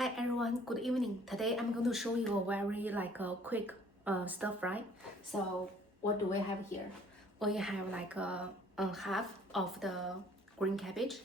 Hi everyone, good evening. Today I'm going to show you a very quick stir fry. So what do we have here? We have a half of the green cabbage,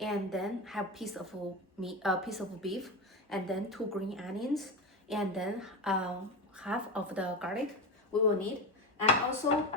and then have piece of meat, piece of beef, and then 2 green onions, and then half of the garlic we will need, and also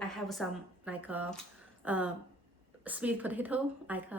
I have some uh, sweet potato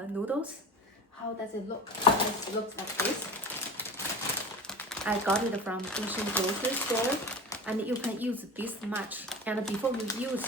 noodles. How does it look? It looks like this. I got it from Asian grocery store, and you can use this much. And before you use,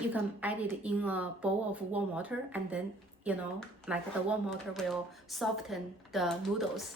you can add it in a bowl of warm water, and then the warm water will soften the noodles.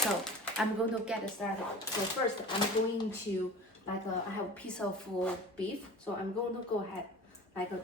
So I'm going to get started. So first, I'm going to I have a piece of beef, so I'm going to go ahead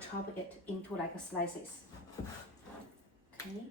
chop it into slices. Okay.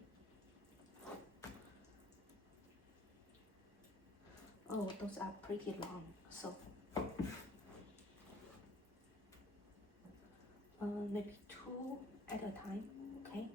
Oh, those are pretty long, so maybe 2 at a time, okay?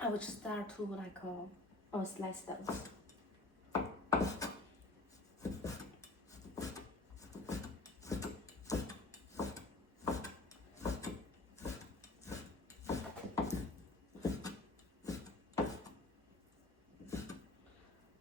I will just start to slice them.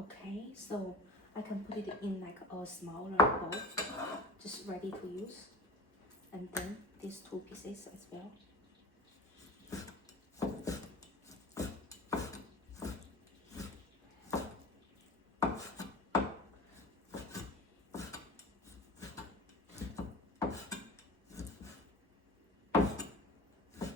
Okay, so I can put it in a smaller bowl, just ready to use. And then these 2 pieces as well.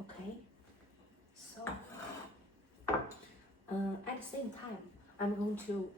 Okay, so at the same time, I'm going to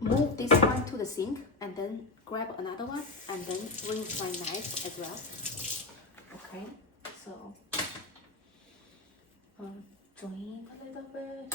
move this one to the sink, and then grab another one, and then rinse my knife as well. Okay, so drain a little bit.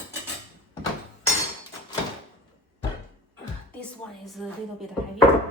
This one is a little bit heavier,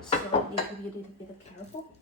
so need to be a little bit careful.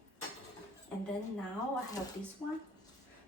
And then now I have this one,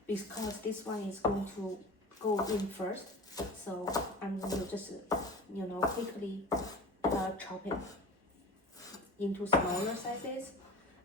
because this one is going to go in first. So I'm going to just quickly chop it into smaller sizes,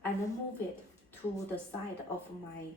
and then move it to the side of my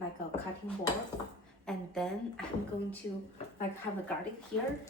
a cutting board. And then I'm going to have the garlic here,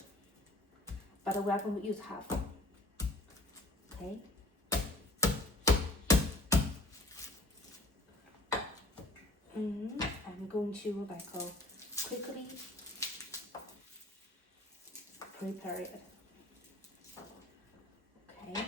but we are going to use half. Okay. I'm going to quickly prepare it. Okay.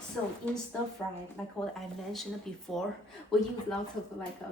So in stir fry, like what I mentioned before, we use lots of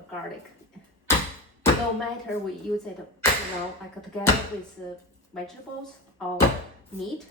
garlic. No matter we use it, together with vegetables or meat,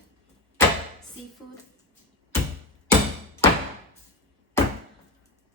seafood.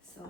So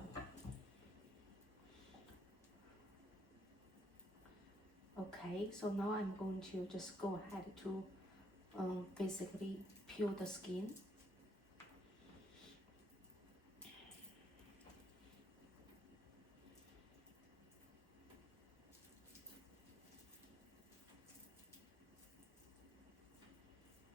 okay, so now I'm going to just go ahead to basically peel the skin.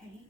Okay.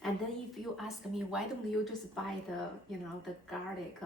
And then if you ask me, why don't you just buy the the garlic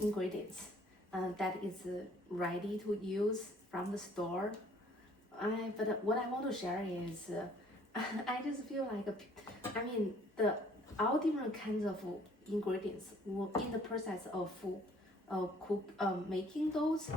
ingredients that is ready to use from the store? But what I want to share is I just feel the all different kinds of ingredients will in the process of making those,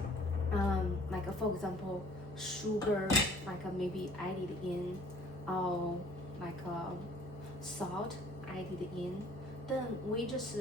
for example, sugar maybe added in, or salt added in. Then we just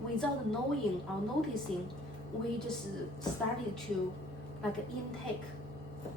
without knowing or noticing, we just started to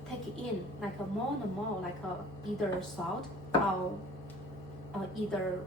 take in more and more either salt or either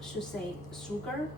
should say sugar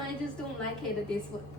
I just don't like it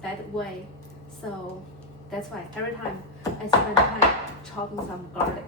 that way. So that's why every time I spend time chopping some garlic.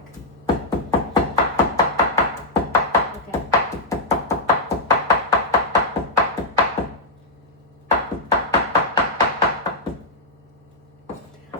Okay.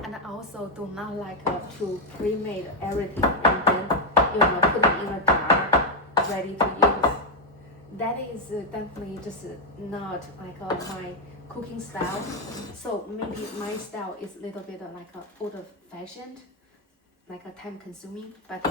And I also do not like to pre-made everything and then put it in a jar ready to use. That is definitely just not like my cooking style. So maybe my style is a little bit like old-fashioned, like time-consuming, but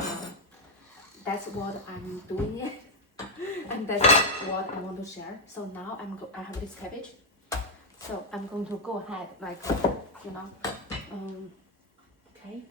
that's what I'm doing it, and that's what I want to share. So now I have this cabbage, so I'm going to go ahead okay.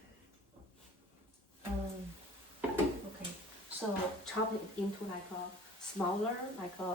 Okay. So chop it into like a smaller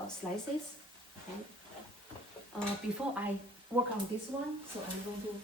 slices. Okay. Before I work on this one, so I'm going to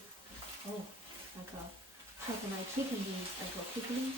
cook my chicken wings quickly.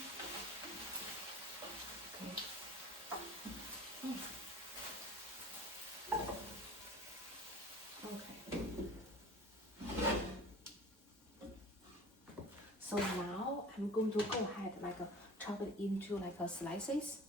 Okay. Okay. So now I'm going to go ahead chop it into slices.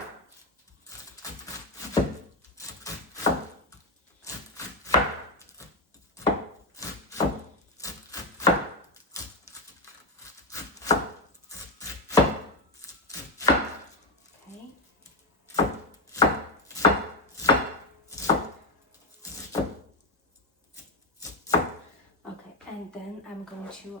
And then I'm going to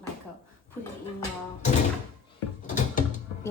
put it in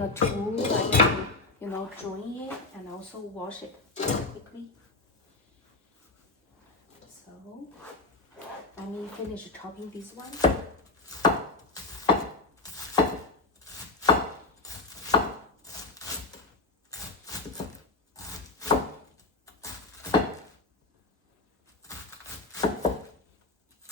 a tool, drain it and also wash it quickly. So let me finish chopping this one.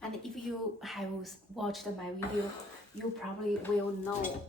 And if you have watched my video, you probably will know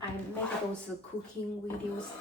I make those cooking videos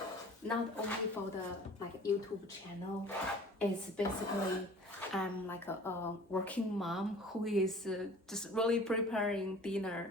not only for the YouTube channel. It's basically I'm a working mom who is just really preparing dinner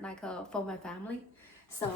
for my family. So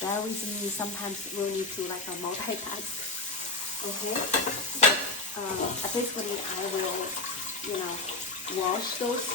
bear with me, sometimes we'll need to multitask. Okay, so basically I will, wash those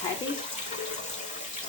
cabbage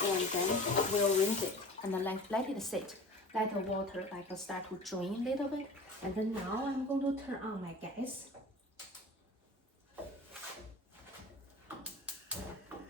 and then we'll rinse it and then let it sit. Let the water start to drain a little bit. And then now I'm going to turn on my gas.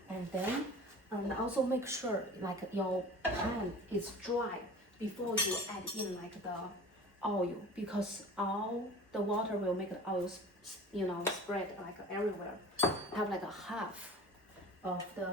And then also make sure your pan is dry before you add in the oil, because all the water will make the oil spread everywhere. Have a half of the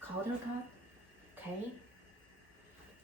quarter cup. Okay,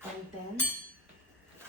and then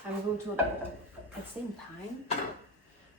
I'm going to at the same time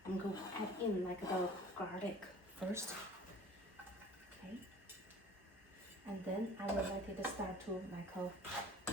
I'm going to add in the garlic first. Okay, and then I will let it start to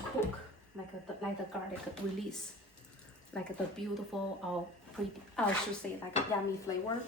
cook, let the garlic release the beautiful or pretty, I should say yummy flavor.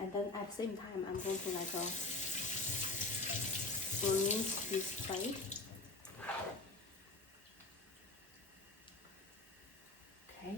And then at the same time I'm going to rinse this plate. Okay,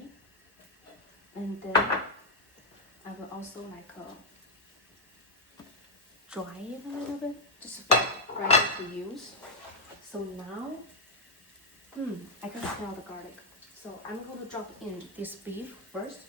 and then I will also dry it a little bit, just ready to use. So now I can smell the garlic. So I'm going to drop in this beef first.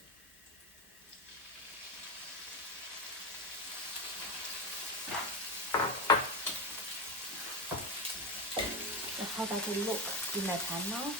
And how does it look in my pan now?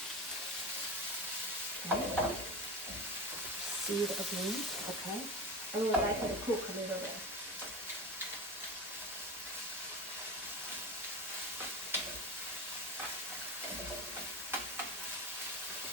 Okay. See it again. Okay. I will let it cook a little bit.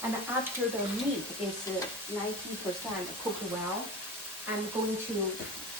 And after the meat is 90% cooked well, I'm going to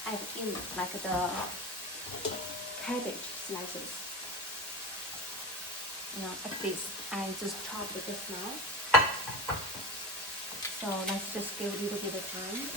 add in like the cabbage slices. Like this. I just chopped it just now. So let's just give a little bit of time.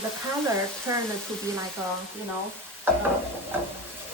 The color turned to be like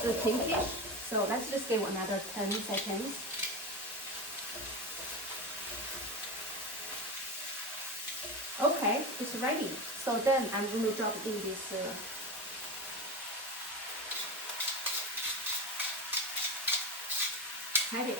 the pinkish. So let's just give another 10 seconds. Okay, it's ready. So then I'm going to drop in this cabbage.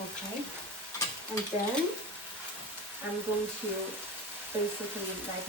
Okay, and then I'm going to basically like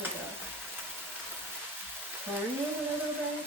turn it a little bit.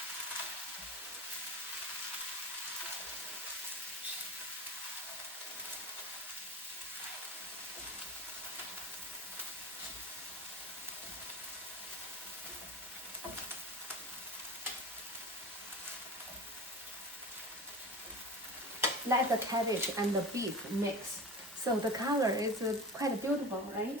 Let the cabbage and the beef mix. So the color is quite beautiful, right?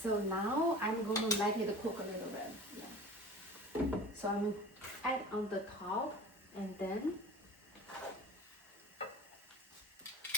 So now I'm going to let it cook a little bit. Yeah. So I'm going to add on the top, and then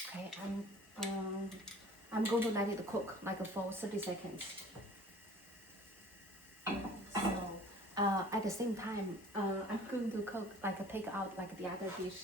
okay, I'm going to let it cook like for 30 seconds. So at the same time, I'm going to cook like take out like the other dish.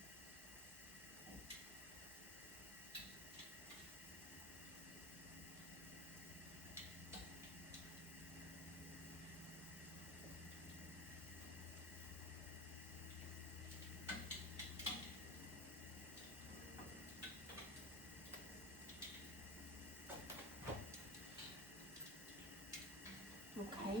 Okay,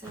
so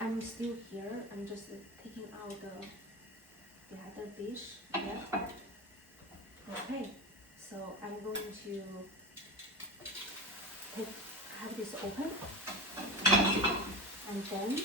I'm still here. I'm just taking out the other dish. Yeah. Okay, so I'm going to have this open, and then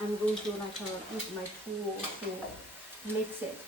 I'm going to like use my tool to mix it.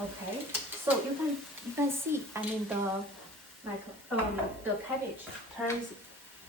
Okay, so you can see, I mean the the cabbage turns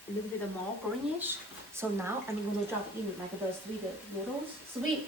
a little bit more greenish. So now I'm going to drop in like the sweet noodles, sweet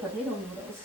potato noodles.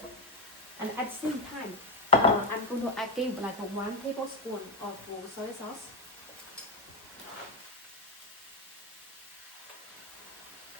Yeah. And at the same time, I'm going to give like 1 tablespoon of soy sauce.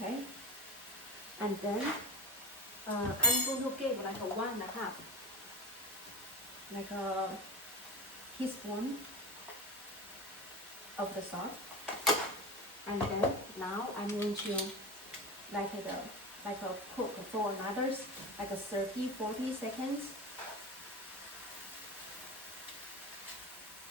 Okay. And then I'm going to give like a 1.5, like a teaspoon of the salt. And then now I'm going to cook for another like 30-40 seconds.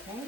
Okay.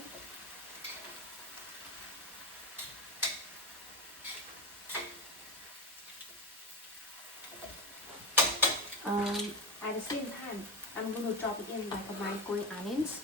At the same time, I'm going to drop in like my green onions.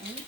Okay.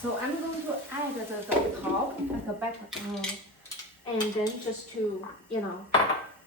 So I'm going to add the top like a back, and then just to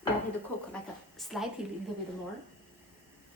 let it cook like slightly a little bit more.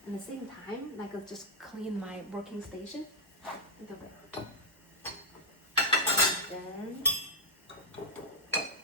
At the same time, like just clean my working station a little bit. And then,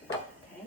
okay.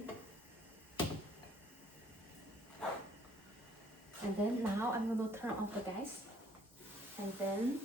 And then now I'm going to turn off the gas. And then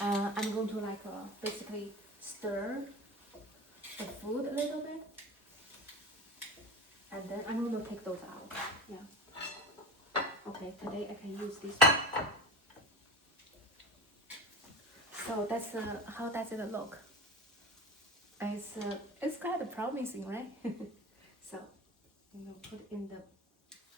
I'm going to like basically stir the food a little bit, and then I'm going to take those out. Yeah. Okay, today I can use this one. So that's how does it look? It's kind of promising, right? So I'm gonna put in the.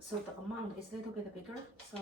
So the amount is a little bit bigger. So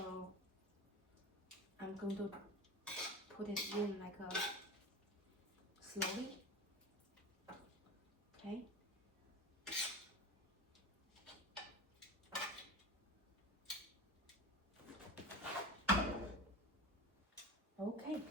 I'm going to put it in like a slowly. Okay. Okay.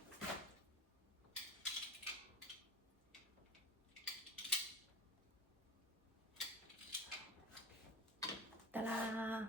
Ta-da!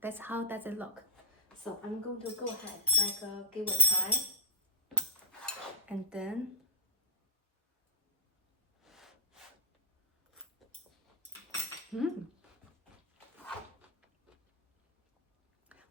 That's how does it look. So I'm going to go ahead, like give a try, and then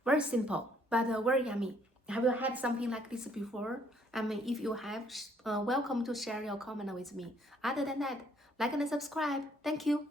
very simple, but very yummy. Have you had something like this before? I mean, if you have, welcome to share your comment with me. Other than that, like and subscribe. Thank you.